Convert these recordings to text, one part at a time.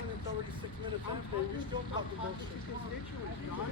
on, it's already 6 minutes after, you're still talking talking bullshit. to constituents, John.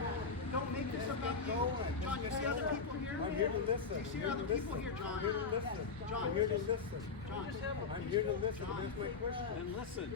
Don't make this about you. John, you see other people here? I'm here to listen. Do you see other people here, John? I'm here to listen. John, I'm here to listen. John, I'm here to listen. That's my question. And listen.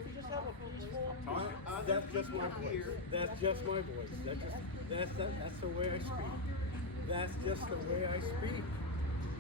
That's just my voice. That's just my voice. That's the way I speak. That's just the way I speak.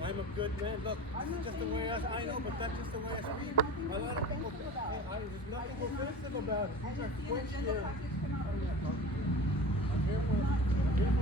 I'm a good man. Look, this is just the way I know, but that's just the way I speak. A lot of people, there's nothing offensive about it. These are questions. I'm here for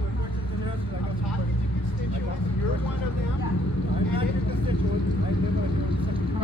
the questions and answers. I'm talking to constituents. You're one of them. I'm not your constituent. I live on the second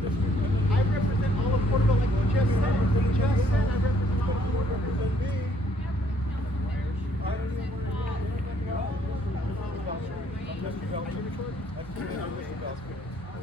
district. I represent all of Porterville, like you just said. You just said I represent all of Porterville. Represent me. I don't even want to know anything else.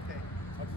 Okay.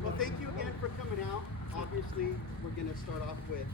Well, thank you again for coming out. Obviously, we're going to start off with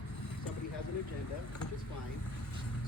somebody has an agenda, which is fine.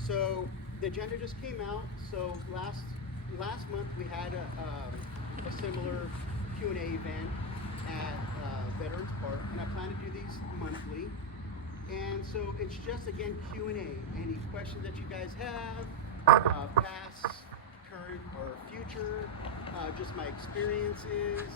So the agenda just came out. So last month we had a similar Q&A event at Veterans Park, and I plan to do these monthly. And so it's just again Q&A. Any questions that you guys have, past, current, or future, just my experiences,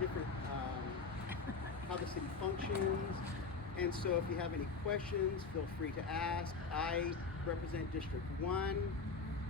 different how the city functions. And so if you have any questions, feel free to ask. I represent District 1.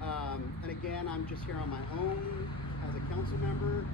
And again, I'm just here on my own as a council member.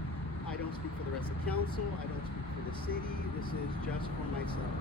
I don't speak for the rest of council. I don't speak for the city. This is just for myself.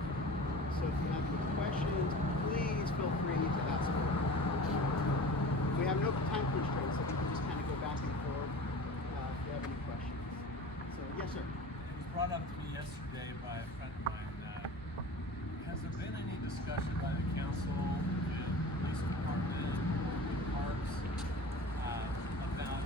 So if you have any questions, please feel free to ask them. We have no time constraints, so we can just kind of go back and forth if you have any questions. So, yes, sir. It was brought up to me yesterday by a friend of mine that has there been any discussion by the council with police department or with parks about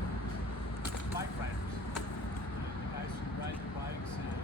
bike riders? The guys who ride the bikes and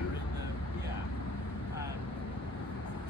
you're in the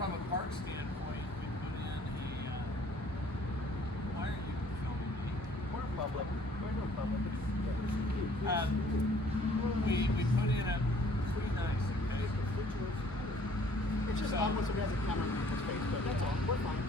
from a park standpoint, we put in a why aren't you filming me? We're public. We're no public. We put in a pretty nice, okay? It's just odd when somebody has a camera on people's face, but that's all. We're fine.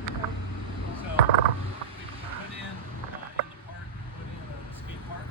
So we put in the park, we put in a skate park,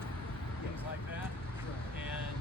things like that, and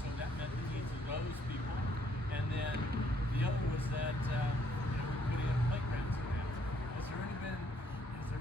so that met the needs of those people. And then the other was that we put in playgrounds and that. Has there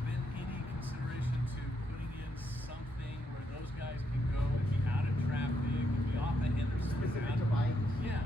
been any consideration to putting in something where those guys can go and be out of traffic and be off of Henderson? Specific to bikes? Yeah.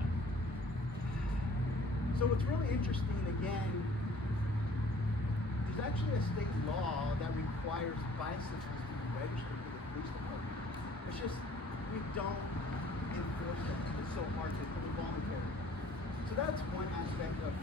So what's really interesting, again, there's actually a state law that requires bicycles to be registered to the police department. It's just, we don't enforce it. It's so hard to do voluntary. So that's one aspect of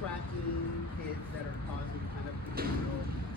tracking kids that are causing kind of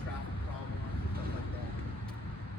traffic problems and stuff like that.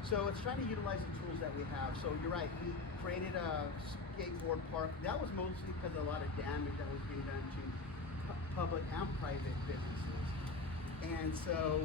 So it's trying to utilize the tools that we have. So you're right, we created a skateboard park. That was mostly because of a lot of damage that was being done to public and private businesses. And so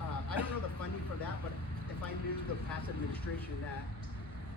I don't know the funding for that, but if I knew the past administration, that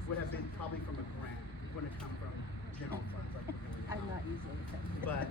would have been probably from a grant. It wouldn't have come from general funds like we're doing now. I'm not usually offended. But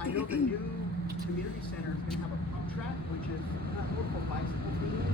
I know the new community center is going to have a pump track, which is more for bicycle theme.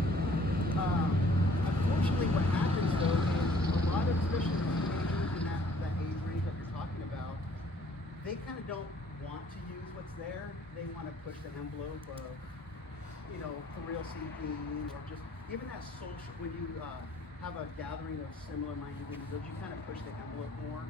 Unfortunately, what happens though is a lot of, especially teenagers in that age range that you're talking about, they kind of don't want to use what's there. They want to push the envelope of, thrill seeking, or just even that social, when you have a gathering of similar-minded individuals, you kind of push the envelope more.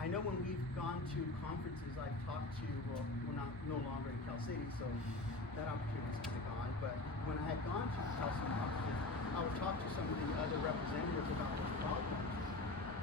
I know when we've gone to conferences, I've talked to, well, we're no longer in Cal City, so that opportunity's kind of gone, but when I had gone to Cal City conferences, I would talk to some of the other representatives about those problems.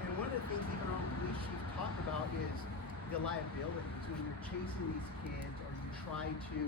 And one of the things even our own police chief talked about is the liabilities. When you're chasing these kids, or you try to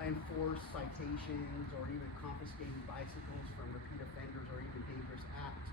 enforce citations or even confiscating bicycles from repeat offenders or even dangerous acts,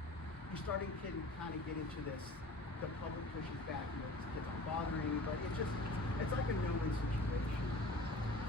you're starting to kind of get into this, the public pushes back, these kids aren't bothering anybody. It's like a no-win situation.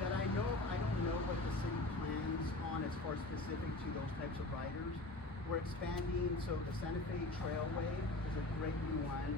That I don't know what the city plans on as far specific to those types of riders. We're expanding, so the Santa Fe Trailway is a great new one.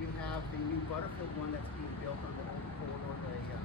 We have the new Butterfield one that's being built on the old corridor, the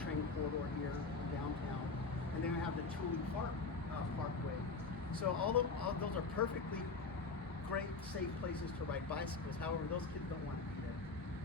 train corridor here in downtown, and then we have the Thule Parkway. So all those are perfectly great, safe places to ride bicycles. However, those kids don't want to be there.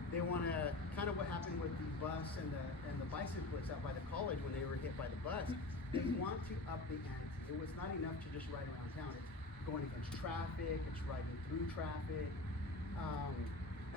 They want to, kind of what happened with the bus and the bicyclists out by the college when they were hit by the bus. They want to up the ante. It was not enough to just ride around town. It's going against traffic. It's riding through traffic.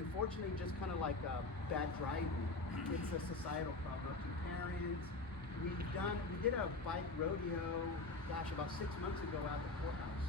Unfortunately, just kind of like bad driving. It's a societal problem. To parents, we did a bike rodeo, gosh, about 6 months ago out at the courthouse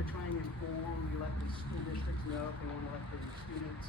to try and inform. We let the school districts know if they want to let the students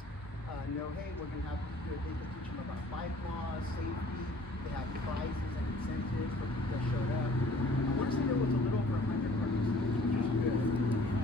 know, hey, we're going to have, they can teach them about bike laws, safety. They have prizes and incentives for people that showed up. I want to say there was a little over 100 participants, which is good.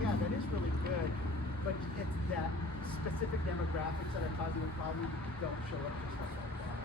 Yeah, that is really good, but it's that specific demographics that are causing the problem don't show up for stuff like that.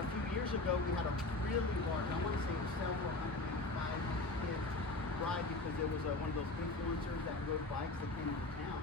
A few years ago, we had a really large, I want to say several hundred, maybe 500 kids ride because there was one of those influencers that rode bikes that came into town.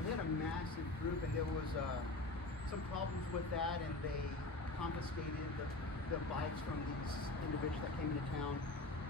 And they had a massive group, and there was some problems with that, and they confiscated the bikes from these individuals that came into town.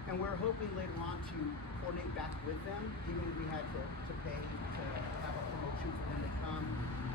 And we're hoping later on to coordinate back with them, even if we had to pay to have a promotion for them to come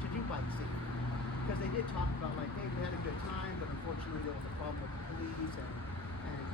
to do bike safety. Because they did talk about like, hey, we had a good time, but unfortunately there was a problem with the police and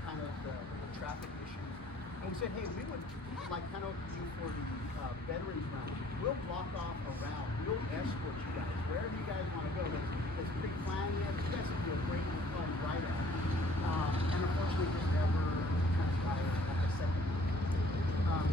kind of the traffic issues. And we said, hey, we would like kind of do for the veterans run. We'll block off a route. We'll escort you guys wherever you guys want to go. Let's pre-plan it. You guys will do a great fun ride out. And unfortunately, just never transpired, like I said.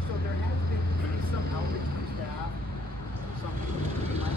So there has been some outreach from staff. Some people, my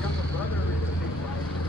younger brother is a big rider.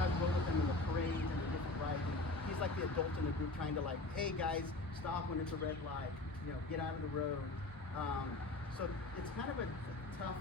I've rode with them in the parades and the different rides. And he's like the adult in the group trying to like, hey guys, stop when it's a red light. You know, get out of the road. So it's kind of a tough.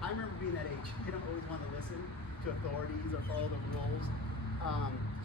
I remember being that age. You don't always want to listen to authorities or follow the rules.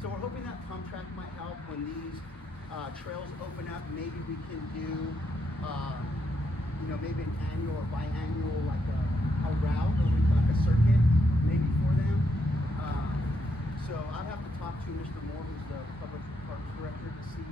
So we're hoping that pump track might help when these trails open up. Maybe we can do, maybe an annual or biannual, like a route or like a circuit, maybe for them. So I'd have to talk to Mr. Moore, who's the public parks director, to see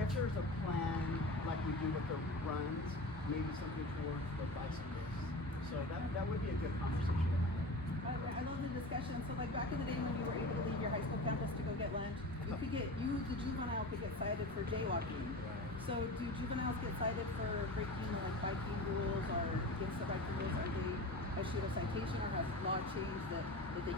if there's a plan like we do with the runs, maybe something towards the bicyclists. So that would be a good conversation to have. I love the discussion. So like back in the day when you were able to leave your high school campus to go get lunch, the juvenile could get cited for jaywalking. Right. So do juveniles get cited for breaking like biking rules or against the biking rules? Are they issued a citation or has law changed that they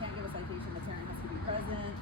can't give a citation, the parent has to be present?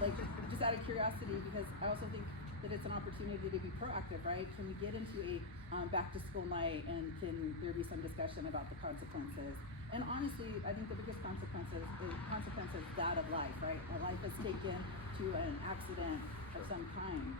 Like just out of curiosity, because I also think that it's an opportunity to be proactive, right? Can we get into a back to school night and can there be some discussion about the consequences? And honestly, I think the biggest consequence is that of life, right? A life is taken to an accident of some kind.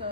So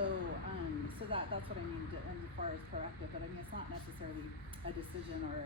that's what I mean as far as proactive. But I mean, it's not necessarily a decision or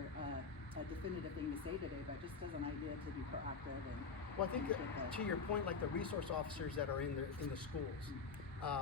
a definitive thing to say today, but just as an idea to be proactive and. Well, I think to your point, like the resource officers that are in the schools,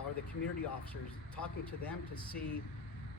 or the community officers, talking to them to see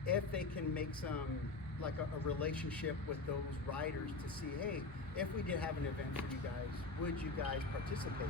if they can make some like a relationship with those riders to see, hey, if we did have an event for you guys, would you guys participate?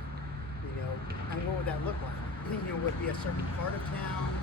And what would that look like? Would it be a certain part of town?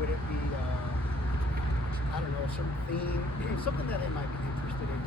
Would it be, a certain theme? Something that they might be interested in.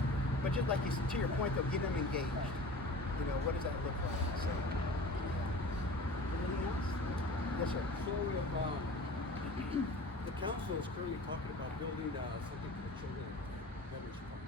But just like to your point though, get them engaged. What does that look like? So, anything else? Yes, sir. So the council is currently talking about building something for the children at Veterans Park.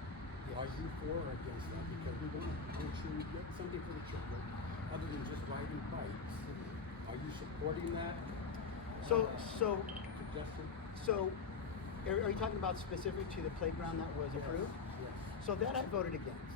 Yes. Are you for or against that? Because we want to make sure we get something for the children other than just riding bikes. Are you supporting that? Suggestion? So, are you talking about specific to the playground that was approved? Yes. So that I voted against.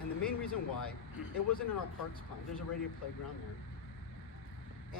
And the main reason why, it wasn't in our parks plan. There's already a playground there.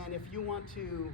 And if you want to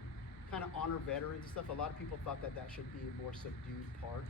kind of honor veterans and stuff, a lot of people thought that should be a more subdued park,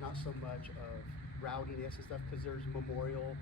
not so much of rowdiness and stuff, because there's memorial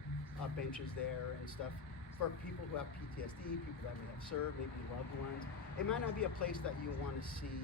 benches there and stuff for people who have PTSD, people that may have served, maybe loved ones. It might not be a place that you want to see,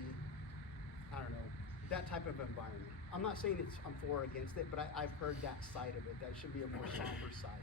that type of environment. I'm not saying I'm for or against it, but I've heard that side of it, that it should be a more somber side.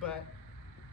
But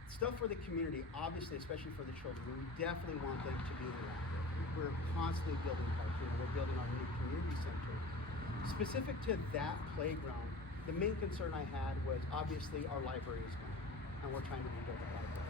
stuff for the community, obviously, especially for the children, we definitely want them to be interactive. We're constantly building parks. We're building our new community center. Specific to that playground, the main concern I had was obviously our library is gone, and we're trying to rebuild the library.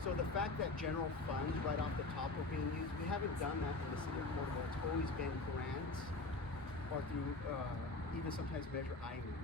So the fact that general funds right off the top are being used, we haven't done that in the city of Portable. It's always been grants or through even sometimes Measure IMAN.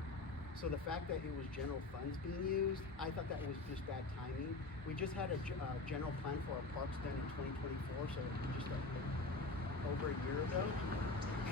So the fact that it was general funds being used, I thought that was just bad timing. We just had a general plan for our parks done in 2024, so just over a year ago.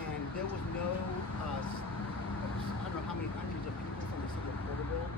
And there was no, I don't know how many hundreds of people from the city of Porterville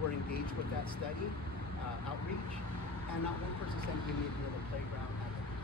were engaged with that study, outreach, and not one person said, give me another playground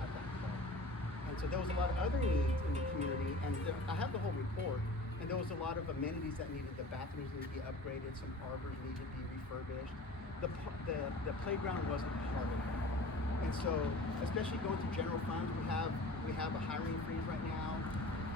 at that park. And so there was a lot of other needs in the community, and I have the whole report, and there was a lot of amenities that needed, the bathrooms needed to be upgraded, some arbors needed to be refurbished. The playground wasn't part of that. And so, especially going to general funds, we have a hiring freeze right now.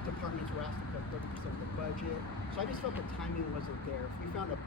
Departments were asked to cut 30% of the budget. So I just felt the timing wasn't there. If we found a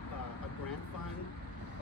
grant fund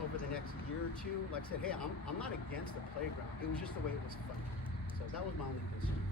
over the next year or two, like I said, hey, I'm not against the playground. It was just the way it was funded. So that was my only concern.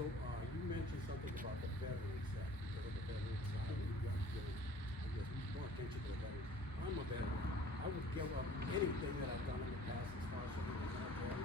So you mentioned something about the veterans that because of the veterans side, you got to give, I guess, more attention to the veterans. I'm a veteran. I would give up anything that I've done in the past as far as something in the military,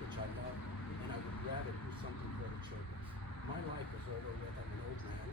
which I love, and I would rather do something for the children. My life is over with. I'm an old man,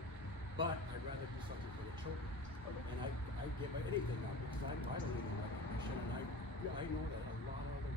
but I'd rather do something for the children. And I give anything now because I don't need a recognition, and I know that a lot of other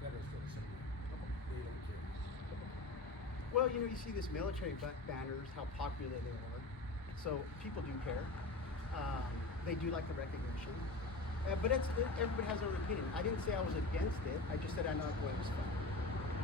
veterans feel the same way. They don't care. Well, you know, you see this military banners, how popular they are. So people do care. They do like the recognition. But everybody has their own opinion. I didn't say I was against it. I just said I know the way it was funded.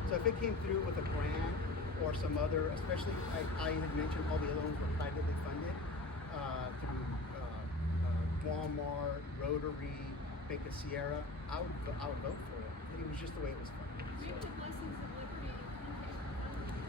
So if it came through with a grant or some other, especially I had mentioned all the other ones were privately funded through Walmart, Rotary, Bank of Sierra, I would vote for it. It was just the way it was funded. So.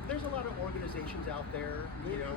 There's a lot of organizations out there, you know.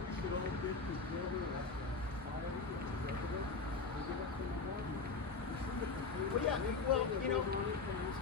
Well, yeah, well, you know,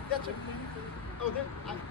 that's a,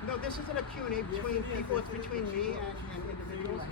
no, this isn't a Q&A between people, it's between me and individuals.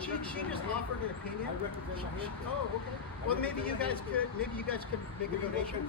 She just offered an opinion. I represent La Gente. Oh, okay. Well, maybe you guys could make a donation.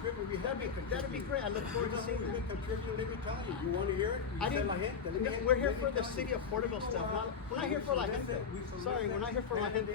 That'd be great. I look forward to seeing that. Let me tell you. You want to hear it? I didn't. We're here for the city of Porterville stuff. We're not here for La Gente. Sorry, we're not here for La Gente.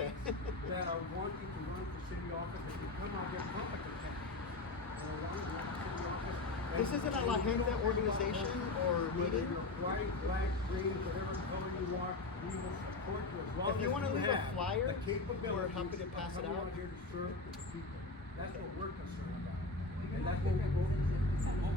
That are wanting to run for city office and become our competent This isn't a La Gente organization or meeting. White, black, green, whatever color you want, we will support you as long If you as want to leave a have flyer, the capability we're happy to pass it come out. here to serve the people. That's what we're concerned about. And that's what we're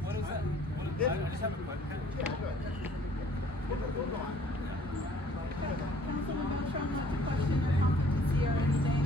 What is that? I just have a question. Yeah, go ahead. We'll go on. Councilman Beltran, not to question or competency or anything,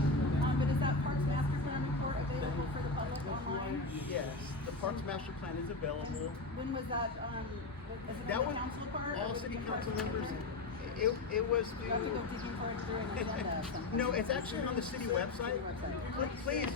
but is that Parks Master Plan report available for the public online? Yes, the Parks Master Plan is available. When was that, is it That on was the council part? all or city did you council part- members. It was You have to go through. digging for it through an agenda or something. No, it's actually on the city website. Please,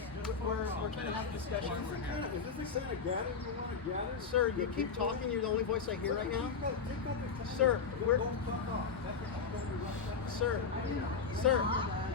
we're trying to have a discussion. Is this the kind of gathering you want to gather? Sir, you keep talking. You're the only voice I hear right now. Take out the Sir, we're. Don't fuck off. That's what I'm going to rush.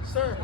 Sir.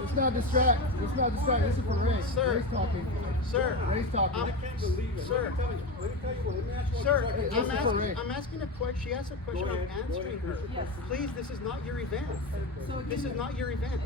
Let's not distract. This is for Ray. Sir. Ray's talking. Sir. Ray's talking. I can't believe it. Sir. Let me tell you what. Let me ask you one Sir, question. I'm asking a question. She asked a question. Go I'm ahead, answering her. Yes. Please, this is not your event. So This is again, not your event.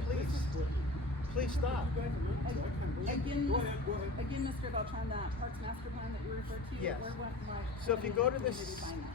Please stop. You guys are nuts. I can't believe it. again, Go ahead. again, Mr. Beltran, that Parks Master Plan that you referred to, Yes. where went my? So if you go to this.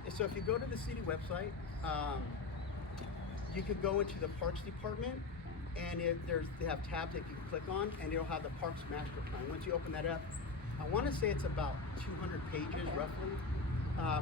the city website, you could go into the Parks Department, and they have tabs that you can click on, and it'll have the Parks Master Plan. Once you open that up, I want to say it's about 200 pages roughly,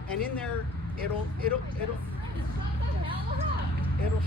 and in there it'll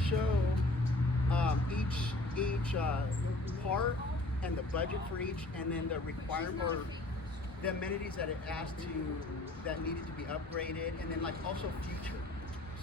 show each part and the budget for each, and then the requirement or the amenities that it asked that needed to be upgraded, and then like also future.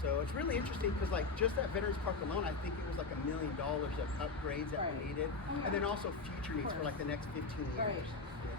So it's really interesting because like just at Veterans Park alone, I think it was like $1 million of upgrades that were Right. needed, and then also future needs for like the next 15 years. Right.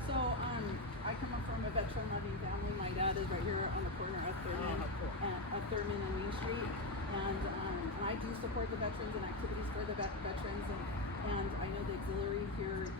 So, I come up from a veteran living Thurman and Main Street, and I do support the veterans and activities for the veterans, and I know the auxiliary here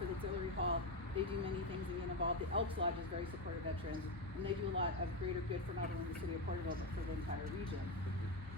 for the auxiliary hall, they do many things and get involved. The Elks Lodge is very supportive of veterans, and they do a lot of greater good for not only the city of Porterville, but for the entire region.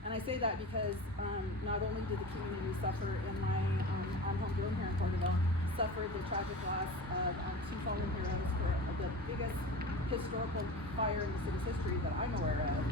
And I say that because not only did the community suffer in my homegrown here in Porterville, suffered the tragic loss of two fallen heroes for the biggest historical fire in the city's history that I'm aware of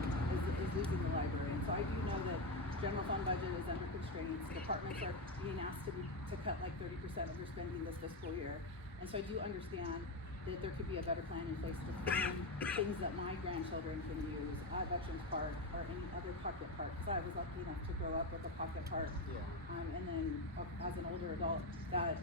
is losing the library. And so I do know that general fund budget is under constraints. Departments are being asked to cut like 30% of their spending this fiscal year. And so I do understand that there could be a better plan in place to fund things that my grandchildren can use at Veterans Park or any other pocket park. Because I was lucky enough to grow up with a pocket park. Yeah. And then as an older adult, that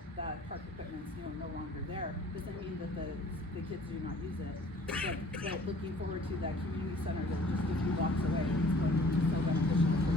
park equipment's no longer there. Doesn't mean that the kids do not use it. But looking forward to that community center that just a few blocks away is going to be so beneficial for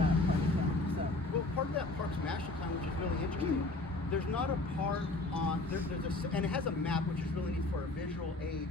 that part of town. So. Well, part of that park's master plan, which is really interesting. There's not a part on and it has a map, which is really neat for a visual aid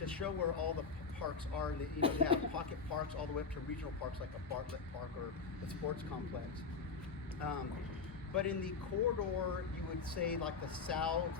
to show where all the parks are. And they have pocket parks all the way up to regional parks like a Bartlett Park or the sports complex. But in the corridor, you would say like the south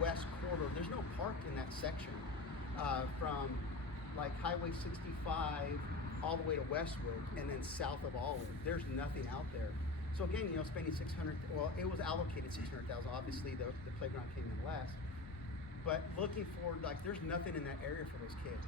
west corridor, there's no park in that section from like Highway 65 all the way to Westwood and then south of Olive. There's nothing out there. So again, spending it was allocated $600,000. Obviously, the playground came in less. But looking forward, like there's nothing in that area for those kids.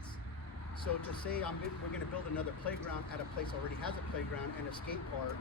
So to say we're going to build another playground at a place that already has a playground and a skate park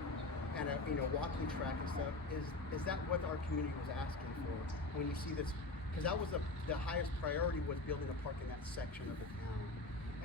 and a walking track and stuff, is that what our community was asking for? When you see this, because that was the highest priority was building a park in that section of the town.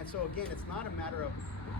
And so again, it's not a matter of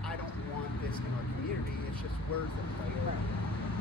I don't want this in our community. It's just where's the priority.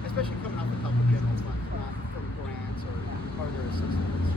Especially coming off the top of general funds, not from grants or other assistance.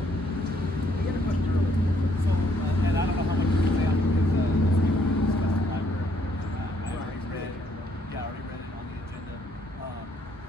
We had a question earlier. So, and I don't know how much you can say on it because we discussed the library. I already read it on the agenda.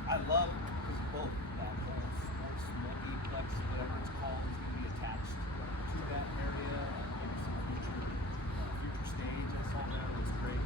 I love because both that whole sports multiplex, whatever it's called, is going to be attached to that area. Maybe some future stage. I saw that. It looks great.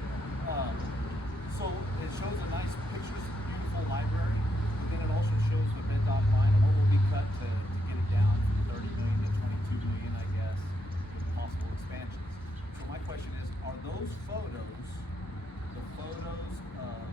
So it shows a nice pictures, beautiful library. But then it also shows the red dot line of what will be cut to get it down from 30 million to 22 million, I guess, with possible expansions. So my question is, are those photos the photos of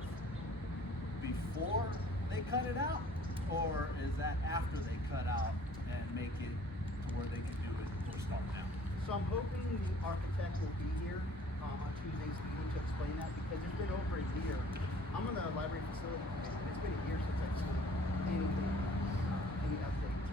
before they cut it out? Or is that after they cut out and make it to where they can do it or start now? So I'm hoping the architect will be here on Tuesday's meeting to explain that because it's been over a year. I'm on the library facility and it's been a year since I've seen anything, any updates.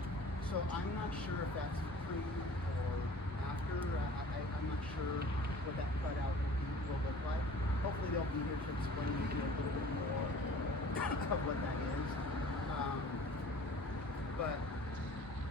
So I'm not sure if that's pre or after. I'm not sure what that cutout will look like. Hopefully they'll be here to explain maybe a little bit more of what that is. But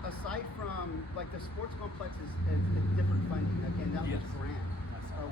aside from like the sports complex is different funding. Again, that was grant,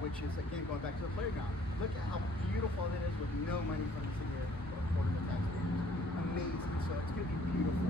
which is again going back to the playground. Look at how beautiful it is with no money from the city of Porterville taxpayers. Amazing. So it's going to be beautiful.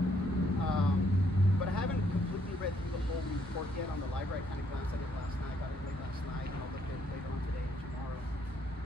But I haven't completely read through the whole report yet on the library. I kind of glanced at it last night. Got it late last night, and I'll look at it later on today and tomorrow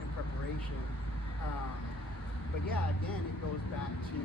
in preparation. But yeah, again, it goes back to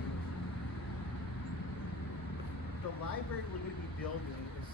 the library we're going to be building is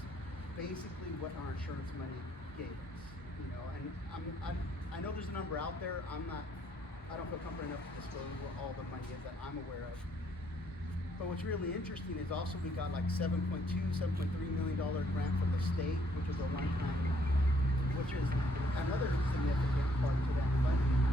basically what our insurance money gave us, and I know there's a number out there. I don't feel comfortable enough to disclose what all the money is that I'm aware of. But what's really interesting is also we got like $7.3 million grant from the state, which is a one-time, which is another significant part to that funding.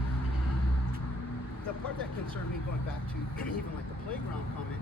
The part that concerned me going back to even like the playground comment,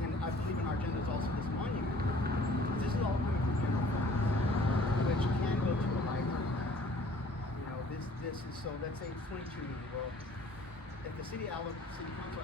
and I believe in our agenda is also this monument. This is all coming from general funds, which can go to a library. This is so. Let's say it's 22 million. Well, if the city council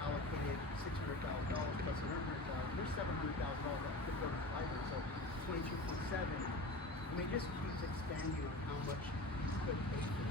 allocated $600,000 plus $100,000, there's $700,000 that could go to the library. So 22.7. I mean, it just keeps expanding on how much you could pay for.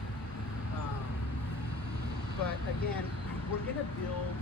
But again, we're gonna build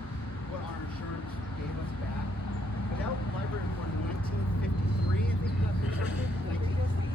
what our insurance gave us back. But that library was 1953, I think that's constructed.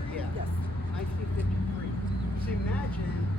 Yeah. Yes. 1953. So imagine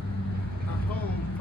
a home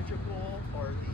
electrical or the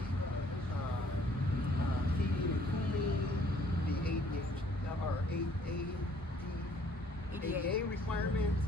heating and cooling, the ADA requirements.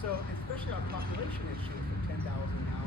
So especially our population has changed from 10,000 now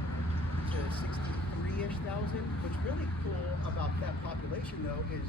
to 63-ish thousand. What's really cool about that population though is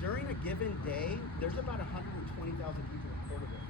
during a given day, there's about 120,000 people in Porterville.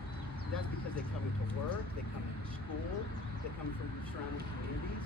That's because they come into work, they come into school, they come from surrounding communities.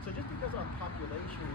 So just because our population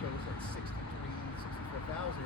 shows at 64,000,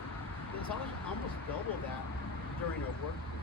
it's almost double that during our work week.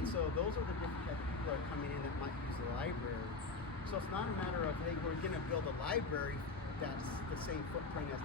And so those are the different types of people that are coming in that might use the library. So it's not a matter of, hey, we're going to build a library that's the same footprint as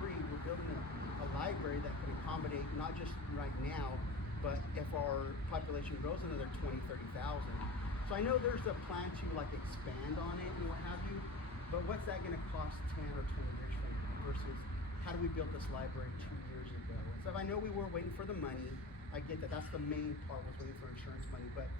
1953. We're building a library that can accommodate not just right now, but if our population grows another 20, 30,000. So I know there's a plan to like expand on it and what have you, but what's that going to cost 10 or 20 years from now versus how do we build this library 2 years ago? So I know we were waiting for the money. I get that that's the main part, was waiting for insurance money, but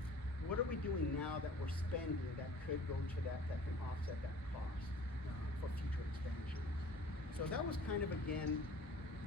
what are we doing now that we're spending that could go to that can offset that cost for future expansions? So that was kind of, again,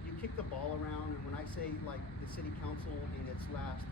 you kick the ball around, and when I say like the city council in its last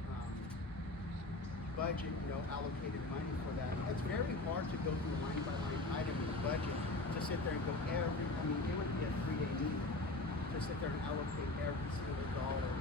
budget, allocated money for that, it's very hard to go through line by line item in the budget to sit there and go it would be a 3-day meeting to sit there and allocate every single dollar.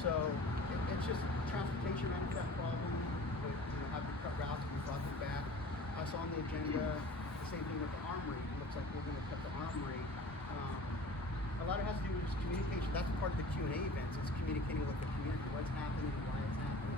So it's just transportation ran into that problem with having to cut routes. We brought them back. I saw on the agenda the same thing with the Armory. It looks like we're going to cut the Armory. A lot of it has to do with just communication. That's part of the Q&A events. It's communicating with the community, what's happening, why it's happening,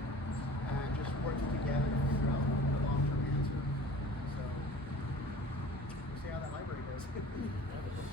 and just working together to figure out the long-term answer. So we'll see how that library goes.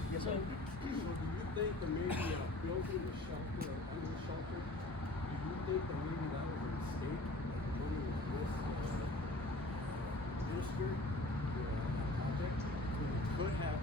Yes, sir. So do you think that maybe building the shelter or under the shelter, do you think that maybe that was a mistake? Like the money was misministered for that project? When you could have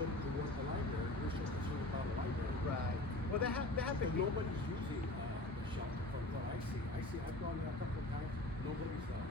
put it towards the library, we're so concerned about the library. Right. Well, that happened. Nobody's using the shelter from what I see. I've gone there a couple of times. Nobody's there.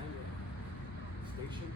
The station.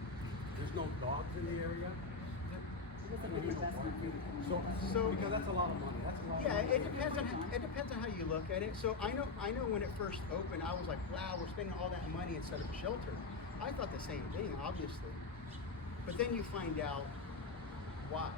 There's no dogs in the area. It's a big investment. So because that's a lot of money. That's a lot. Yeah, of money. it depends on how you look at it. So I know when it first opened, I was like, wow, we're spending all that money instead of a shelter. I thought the same thing, obviously. But then you find out why.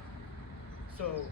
So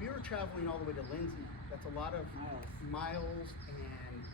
we were traveling all the way to Lindsay. That's a lot of miles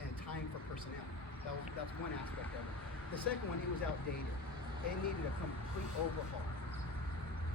and time for personnel. That's one aspect of it. The second one, it was outdated. They needed a complete overhaul.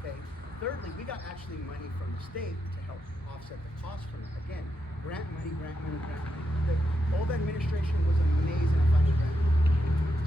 Okay. Thirdly, we got actually money from the state to help offset the cost from it. Again, grant money. The old administration was amazing at finding grant money.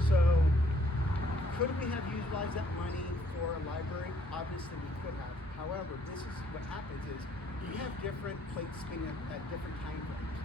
So could we have utilized that money for a library? Obviously we could have. However, this is what happens is we have different plates spinning at different time frames.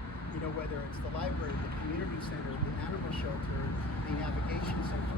Whether it's the library, the community center, the animal shelter, the navigation center.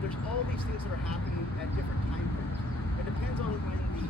There's all these things that are happening at different time frames. It depends on when the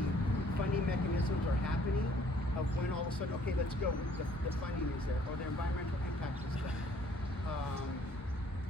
funding mechanisms are happening, of when all of a sudden, okay, let's go, the funding is there, or the environmental impact is done.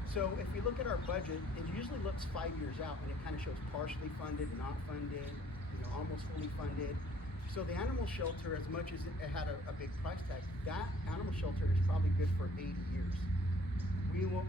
So if we look at our budget, it usually looks 5 years out, and it kind of shows partially funded, not funded, almost fully funded. So the animal shelter, as much as it had a big price tag, that animal shelter is probably good for 80 years.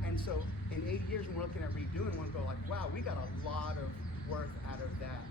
And so in 80 years, when we're looking at redoing, we'll go like, wow, we got a lot of worth out of that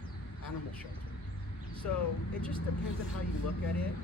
animal shelter. So it just depends on how you look at it.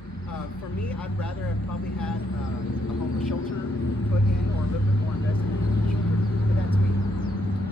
For me, I'd rather have probably had a homeless shelter put in or a little bit more invested in the shelter, but that's me.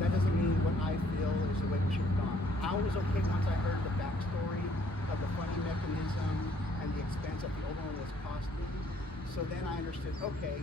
That doesn't mean what I feel is the way we should have gone. I was okay once I heard the backstory of the funding mechanism and the expense that the old one was costing. So then I understood, okay,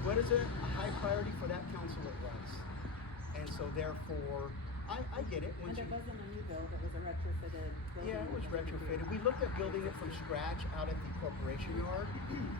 what is a high priority for that council it was? And so therefore, I get it. And it wasn't a new build, it was a retrofitted building. Yeah, it was retrofitted. We looked at building it from scratch out at the corporation yard,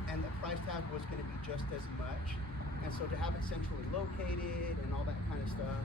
and the price tag was going to be just as much. And so to have it centrally located and all that kind of stuff,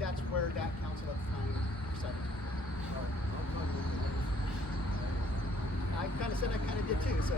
that's where that council at the time decided to go. I kind of said I kind of did too, so.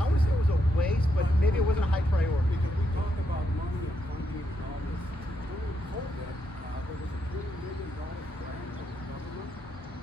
I wouldn't say it was a waste, but maybe it wasn't a high priority. Because we talk about money and funding and all this. During COVID, there was a $20 million grant from the government.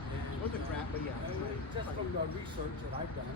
And, It wasn't a grant, but yeah. just from the research that I've done,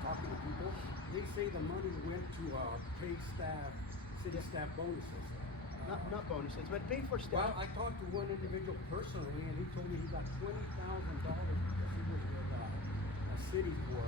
talking to people, they say the money went to pay staff, city staff bonuses. Not bonuses, but paid for Well, staff. I talked to one individual personally, and he told me he got $20,000 because he was with a city for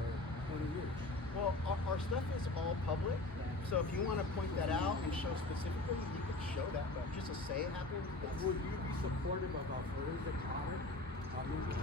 20 years. Well, our stuff is all public, so if you want to point that out and show specifically, you could show that, but just to say it happened, that's Would you be supportive of a forensic audit?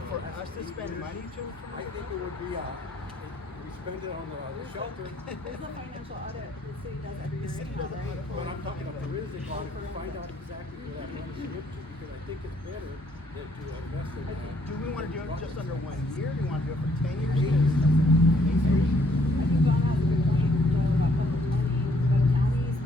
for us to spend money to. I think it would be we spend it on the shelter. There's a financial audit the city does every year. The city does anyhow, an right? audit. But I'm talking a forensic audit to find out exactly where that money went to, because I think it's better than to invest in. Do we want to do it just under 1 year? Do we want to do it for 10 years? 8 years? I think John has a good point about public money, but counties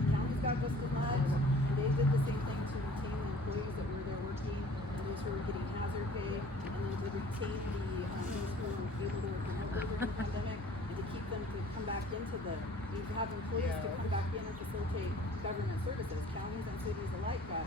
got just as much, and they did the same thing to retain the employees that were there working, and those who were getting hazard pay, and then to retain the those who were able to work remotely during the pandemic, and to keep them to come back into you have employees to come back in and facilitate government services. Counties and cities alike got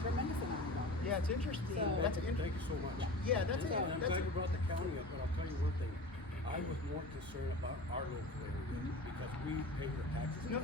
tremendous amount of dollars. Yeah, it's interesting. So- That's an Thank you so much. Yeah, that's And I'm glad you brought the county up, but I'll tell you one thing. I was more concerned about our local area because we pay the taxes. No,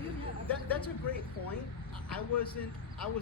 that's a great point. I was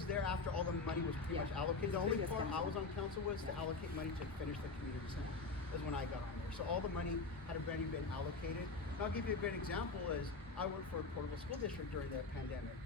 there after all the money was pretty much allocated. The only part I was on council was to allocate money to finish the community center. That's when I got on there. So all the money had already been allocated. And I'll give you a great example is I worked for a portable school district during the pandemic.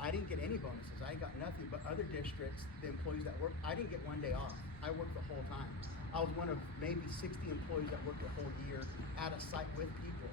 I didn't get any bonuses. I got nothing, but other districts, the employees that worked, I didn't get 1 day off. I worked the whole time. I was one of maybe 60 employees that worked the whole year at a site with people.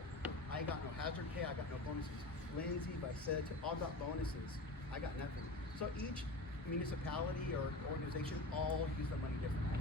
I got no hazard pay, I got no bonuses. Lindsay, Vicente, all got bonuses. I got nothing. So each municipality or organization all use the money differently.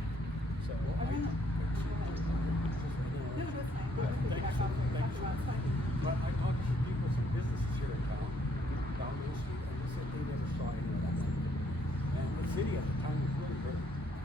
So No, that's fine. But We'll thank back you so off. thank you so It's fine. But I talked to some people, some businesses here in town, down Main Street, and they said they never saw any of that money. And the city at the time was really hurt.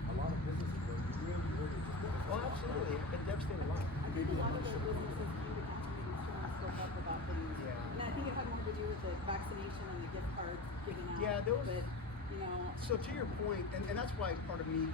A lot of businesses were really just. well, absolutely. It devastated a lot. I think a lot of the businesses came to council meetings trying to spoke up about things. Yeah. And I think it had more to do with the vaccination and the gift cards given out. Yeah, there was- But, you know, So to your point, and that's why part of me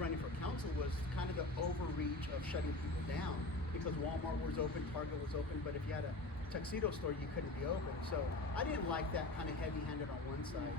running for council was kind of the overreach of shutting people down because Walmart was open, Target was open, but if you had a tuxedo store, you couldn't be open. So I didn't like that kind of heavy-handed on one side.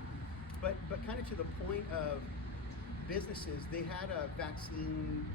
But kind of to the point of businesses, they had a vaccine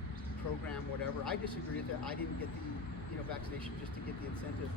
program, whatever. I disagree with that. I didn't get the vaccination just to get the incentive.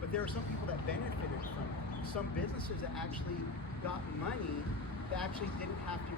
But there are some people that benefited from it. Some businesses that actually got money that actually didn't have to.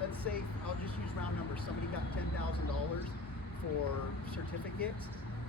Let's say, I'll just use round numbers. Somebody got $10,000 for certificates,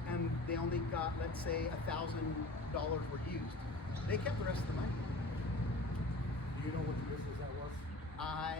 and they only got, let's say, $1,000 were used. They kept the rest of the money. Do you know what the business that was? I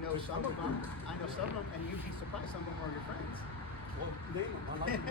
know some of them. I know some of them, and you'd be surprised. Some of them are your friends. Well, name them.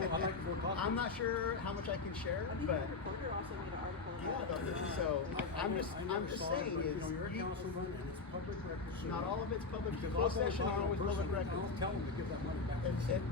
I like to go talk to I'm them. not sure how much I can share, I think but the reporter also made an article yeah. about it. So I I'm never just saw saying it, but, is you're a you- councilman and it's public record. so- not all of it's public. Because Closed I'll go session talk are to a always public person, record. I'll tell them to give that money back.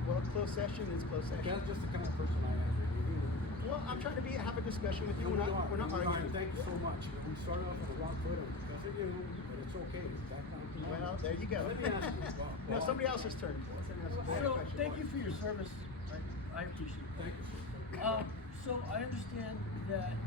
Well, closed session is closed session. That's just the kind of person I am. Well, I'm trying to have a discussion with you. We're not arguing. Thank you so much. We started off on the wrong foot because of you, but it's okay. It's back on to normal. Well, there you go. Let me ask you. No, somebody else's turn. Somebody else's turn. So, thank you for your service. I appreciate it. Thank you, sir. So I understand that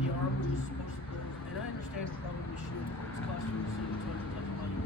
the Armory is supposed to close, and I understand it probably should. It's costing the city tons and tons of money.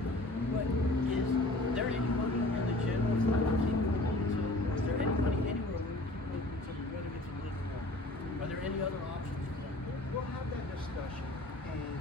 But is there any money in the general fund to keep it open until, or is there any money anywhere where we keep it open until the weather gets a little warmer? Are there any other options for that? We'll have that discussion. And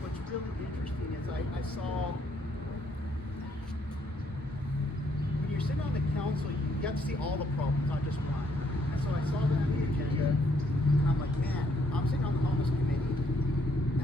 what's really interesting is I saw when you're sitting on the council, you have to see all the problems, not just one. And so I saw that on the agenda, and I'm like, man, I'm sitting on the homeless committee,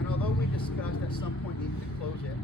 and although we discussed at some point needing to close it,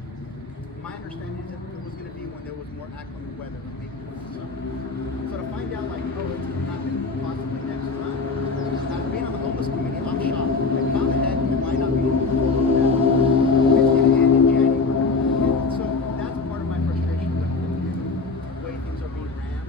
my understanding is that it was going to be when there was more accurate weather, like maybe 20 something. So to find out, like, oh, it's going to happen possibly next month, after being on the homeless committee, I'm shocked. Like, how the heck am I not being told that it's going to end in January? And so that's part of my frustration with the way things are being ran.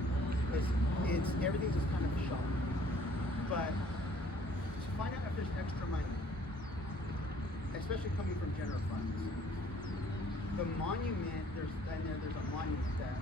It's everything's just kind of a shock. But to find out if there's extra money, especially coming from general funds. The monument, there's a monument that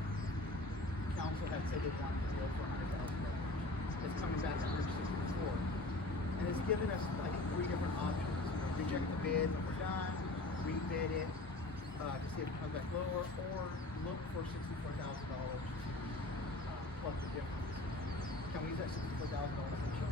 council had said they wanted to build for $100,000. It's coming back at 164, and it's given us, I think, 3 different options. Reject the bid when we're done, rebid it to see if it comes back lower, or look for $64,000 plug the difference. Can we use that $64,000 for sure?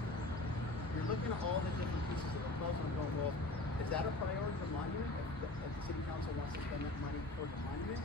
You're looking at all the different pieces of the puzzle and going, well, is that a priority for monument? If the city council wants to spend that money for the monument,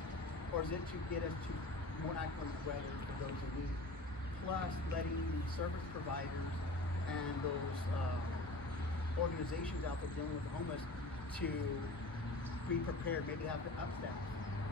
or is it to get us to more accurate weather for those in need? Plus, letting the service providers and those organizations out there dealing with the homeless to be prepared. Maybe they have to up staff.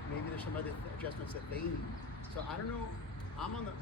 Maybe there's some other adjustments that they need. So I don't know. I'm on the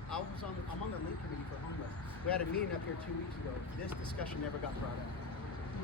link committee for homeless. We had a meeting up here 2 weeks ago. This discussion never got brought up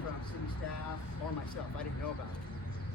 from city staff or myself. I didn't know about it.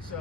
So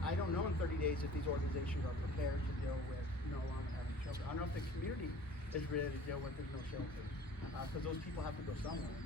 I don't know in 30 days if these organizations are prepared to deal with no longer having shelter. I don't know if the community is ready to deal with there's no shelter, because those people have to go somewhere.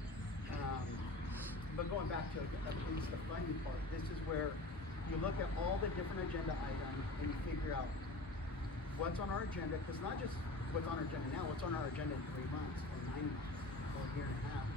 But going back to at least the funding part, this is where you look at all the different agenda items and you figure out what's on our agenda, because not just what's on our agenda now, what's on our agenda in 3 months or 9 months or a year and a half,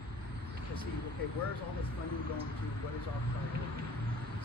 to see, okay, where's all this funding going to? What is our priority?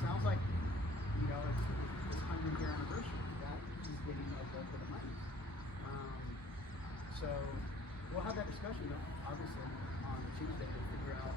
Sounds like, it's this 100-year anniversary that is getting up there for the money. So we'll have that discussion, obviously, on Tuesday to figure out,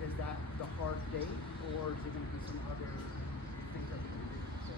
is that the hard date, or is it going to be some other things that we can do to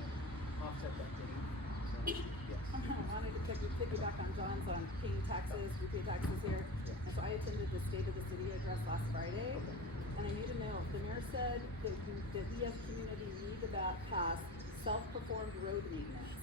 offset that date? So, yes. I wanted to piggyback on John's on paying taxes. We pay taxes here. Yeah. And so I attended the State of the City address last Friday. Okay. And I need to know, the mayor said that the ES community need to pass self-performed road maintenance.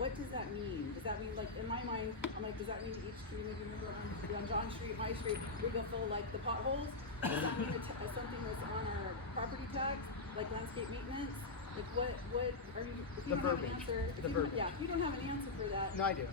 What does that mean? Does that mean, like, in my mind, I'm like, does that mean each community member on John Street, my street, we're gonna fill like the potholes? Does that mean something that's on our property tax, like landscape maintenance? Like what are you, if you The don't have an verbiage. answer, if you don't have an answer for that. No, I do.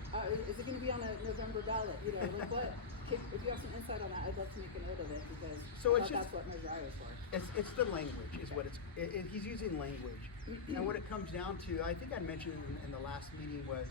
Is it gonna be on a November ballot, like what, if you have some insight on that, I'd love to make a note of it, because So I it's thought just- that's what Measure I was for. It's the language is what he's using language. And what it comes down to, I think I mentioned in the last meeting, was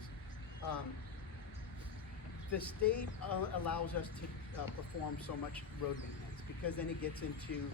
the state allows us to perform so much road maintenance, because then it gets into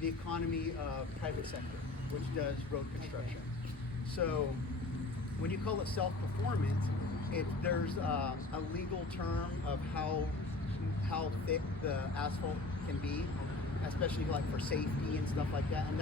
the economy of private sector, which does road construction. So when you call it self-performance, there's a legal term of how thick the asphalt can be, especially like for safety and stuff like that. And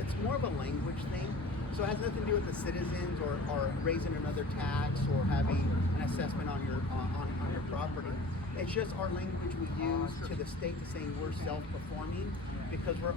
it's more of a language thing. So it has nothing to do with the citizens or raising another tax or having an assessment on your property. It's just our language we use to the state to saying we're self-performing, because we're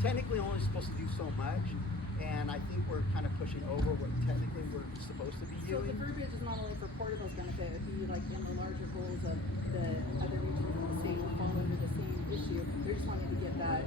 technically only supposed to do so much. And I think we're kind of pushing over what technically we're supposed to be So the doing. verbiage is not only for Portobello's benefit, it'd be like in the larger goals of the other regions in the state will fall under the same issue. They're just wanting to get that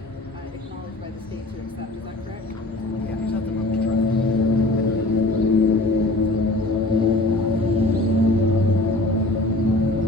acknowledged by the state to accept, is that correct? Yeah, you just have to move the truck.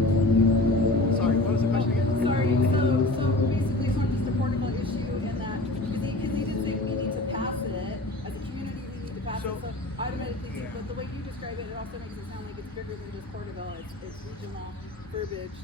Sorry, what was the question again? Sorry, so basically it's not just a Portobello issue in that, because they did say we need to pass it, as a community we need to pass it, So- so automatically, Yeah. but the way you describe it, it also makes it sound like it's bigger than just Portobello, it's regional verbiage.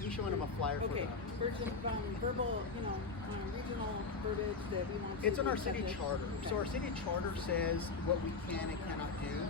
He's showing him a flyer for Okay, verbal, regional verbiage that we want to. It's in our city accept it. charter. Okay. So our city charter says what we can and cannot do.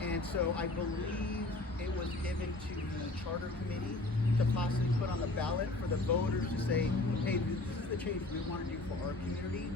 And so I believe it was given to the charter committee to possibly put on the ballot for the voters to say, hey, this is the change we want to do for our community.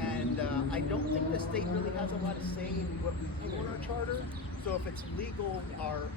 And I don't think the state really has a lot of say in what we do in our charter. So if it's legal, our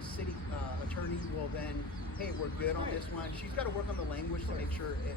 city attorney will then, hey, we're good on this one. She's got to work on the language to make sure it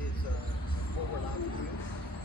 is what we're allowed to do.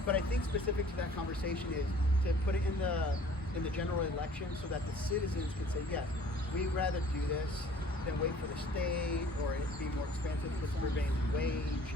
But I think specific to that conversation is to put it in the general election so that the citizens can say, yes, we'd rather do this than wait for the state or it be more expensive because of prevailing wage.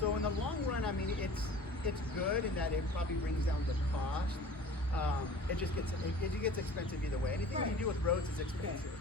So in the long run, I mean, it's good in that it probably brings down the cost. It just gets expensive either way. Anything you do with roads is expensive.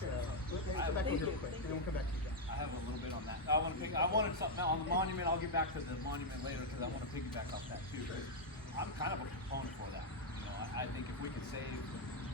So let me come back to you real quick, and then we'll come back to you, John. I have a little bit on that. I wanted something on the monument. I'll get back to the monument later because I want to piggyback off that too. I'm kind of a proponent for that. You know, I think if we could save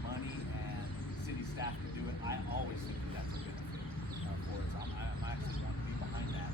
money and city staff could do it, I always think that that's a benefit for us. I'm actually want to be behind that.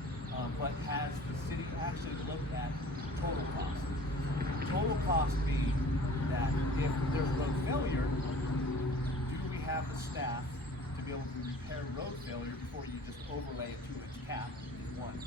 But has the city actually looked at total cost? Total cost being that if there's road failure, do we have the staff to be able to repair road failure before you just overlay a 2-inch cap? One.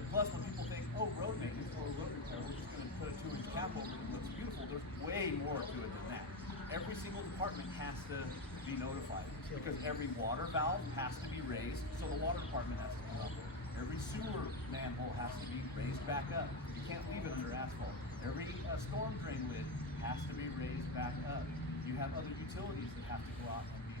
Plus, when people think, oh, road maintenance or road repair, we're just going to put a 2-inch cap over it, it looks beautiful. There's way more to it than that. Every single department has to be notified because every water valve has to be raised, so the water department has to come up. Every sewer manhole has to be raised back up. You can't leave it under asphalt. Every storm drain lid has to be raised back up. You have other utilities that have to go out and be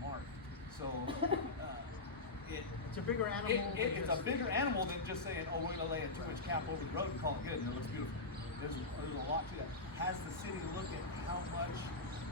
marked. So it's a bigger animal. It's a bigger animal than just saying, oh, we're going to lay a 2-inch cap over the road and call it good and it looks beautiful. There's a lot to that. Has the city looked at how much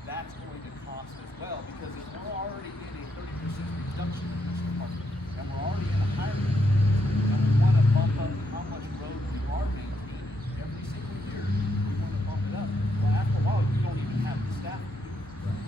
that's going to cost as well? Because if we're already in a 30% reduction in this department and we're already in a hiring freeze and we want to bump up how much road we are maintaining every single year, we want to bump it up. Well, after a while, you don't even have the staff to do it.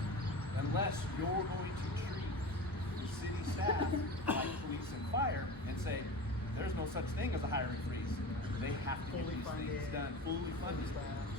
Unless you're going to treat the city staff like police and fire and say, there's no such thing as a hiring freeze. They have to get these things done, fully funded.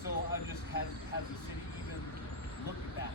So I'm just, has the city even looked at that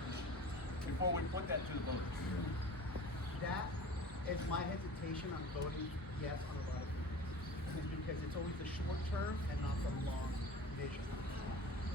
before we put that to the voters? That is my hesitation on voting yes on a lot of things, is because it's always the short term and not the long vision.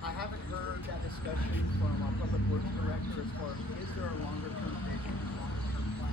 I haven't heard that discussion from our public works director as far as is there a longer term vision, longer term plan.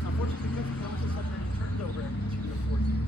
Unfortunately, because the council sometimes turns over every 2 to 4 years,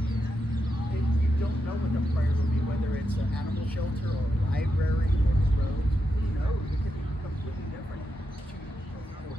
you don't know what the priority will be, whether it's an animal shelter or a library or the roads. Who knows? It could be completely different in 2 to 4 years.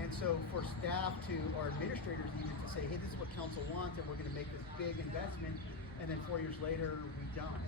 And so for staff to, or administrators even to say, hey, this is what council wants and we're going to make this big investment, and then 4 years later we don't.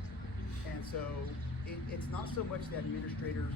And so it's not so much that administrators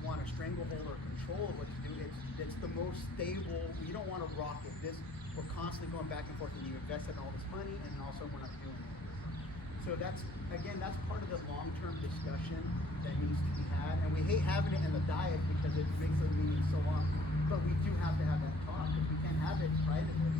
want a stranglehold or control of what to do. It's the most stable. You don't want to rock it. We're constantly going back and forth, and you invested all this money, and also we're not doing it. So that's part of the long-term discussion that needs to be had. And we hate having it in the diet because it makes the meeting so long. But we do have to have that talk because we can't have it privately.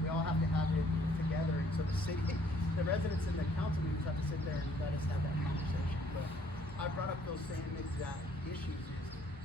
We all have to have it together. And so the city, the residents and the council members have to sit there and let us have that conversation. But I brought up those same exact issues.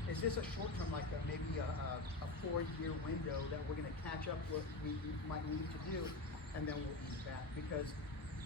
Is this a short term, like maybe a 4-year window that we're going to catch up what we might need to do, and then we'll ease back? Because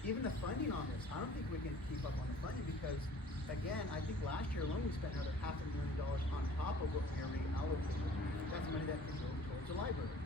even the funding on this, I don't think we can keep up on the funding because, again, I think last year alone we spent another $500,000 on top of what we already allocated. That's money that could go towards the library.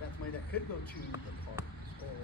That's money that could go to the park or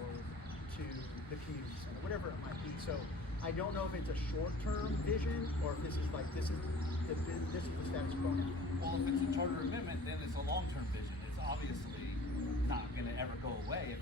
to the community center, whatever it might be. So I don't know if it's a short-term vision or if this is the status quo. Well, if it's a charter amendment, then it's a long-term vision. It's obviously not going to ever go away if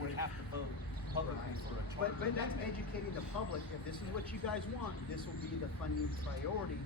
we have to vote publicly for a charter. But that's educating the public. If this is what you guys want, this will be the funding priority.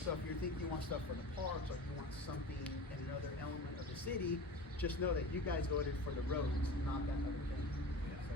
So if you're thinking you want stuff for the parks or you want something in another element of the city, just know that you guys voted for the roads, not that other thing. Yeah. So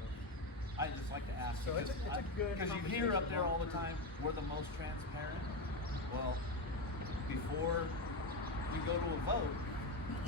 I just like to ask. So it's a good because you hear up there all the time, we're the most transparent. Well, before we go to a vote,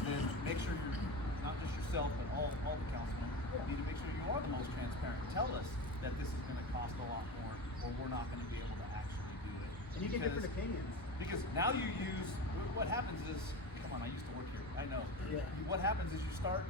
then make sure you're not just yourself, but all the councilmen need to make sure you are the most transparent. Tell us that this is going to cost a lot more, or we're not going to be able to actually do it. And you get different opinions. Because now you use, what happens is, come on, I used to work here, I know. Yeah. What happens is you start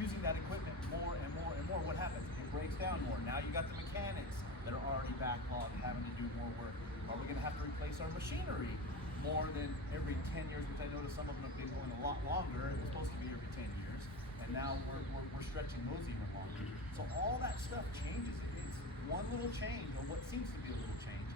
using that equipment more and more and more. What happens? It breaks down more. Now you got the mechanics that are already backlogged, having to do more work. Are we going to have to replace our machinery more than every 10 years, which I noticed some of them have been going a lot longer. It's supposed to be every 10 years. And now we're stretching those even longer. So all that stuff changes. It's one little change, or what seems to be a little change,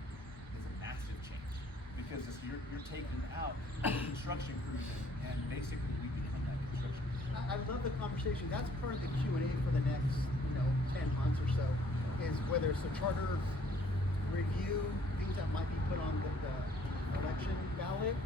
is a massive change. Because you're taking out construction crews and basically we become that construction crew. I love the conversation. That's part of the Q&A for the next 10 months or so, is whether it's a charter review, things that might be put on the election ballot,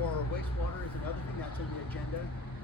or wastewater is another thing that's in the agenda.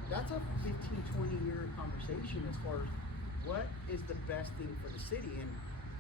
That's a 15-20 year conversation as far as what is the best thing for the city. And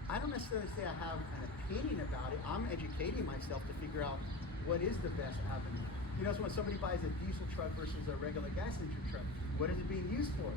I don't necessarily say I have an opinion about it. I'm educating myself to figure out what is the best avenue. You know, so when somebody buys a diesel truck versus a regular gas engine truck, what is it being used for?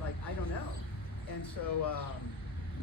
Like, I don't know. And so,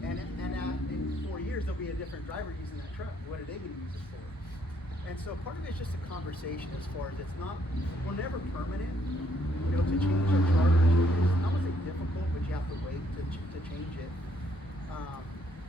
in 4 years, there'll be a different driver using that truck. What are they going to use it for? And so part of it is just a conversation as far as it's not, we're never permanent. You know, to change our charter is not only difficult, but you have to wait to change it.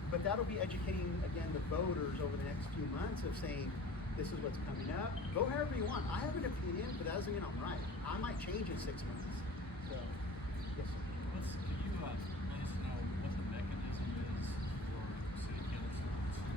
But that'll be educating, again, the voters over the next few months of saying, this is what's coming up. Vote however you want. I have an opinion, but that doesn't mean I'm right. I might change in 6 months. So, yes, sir. Can you let us know what the mechanism is for city council to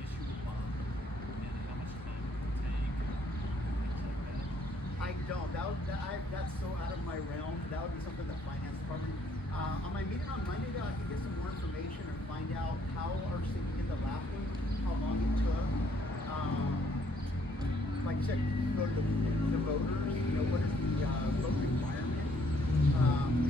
issue a bond and how much time it will take and things like that? I don't. That's so out of my realm. That would be something the finance department. On my meeting on Monday, though, I can get some more information or find out how our city did the last one, how long it took. Like you said, go to the voters. You know, what is the vote requirement?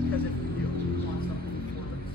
Because if you do want something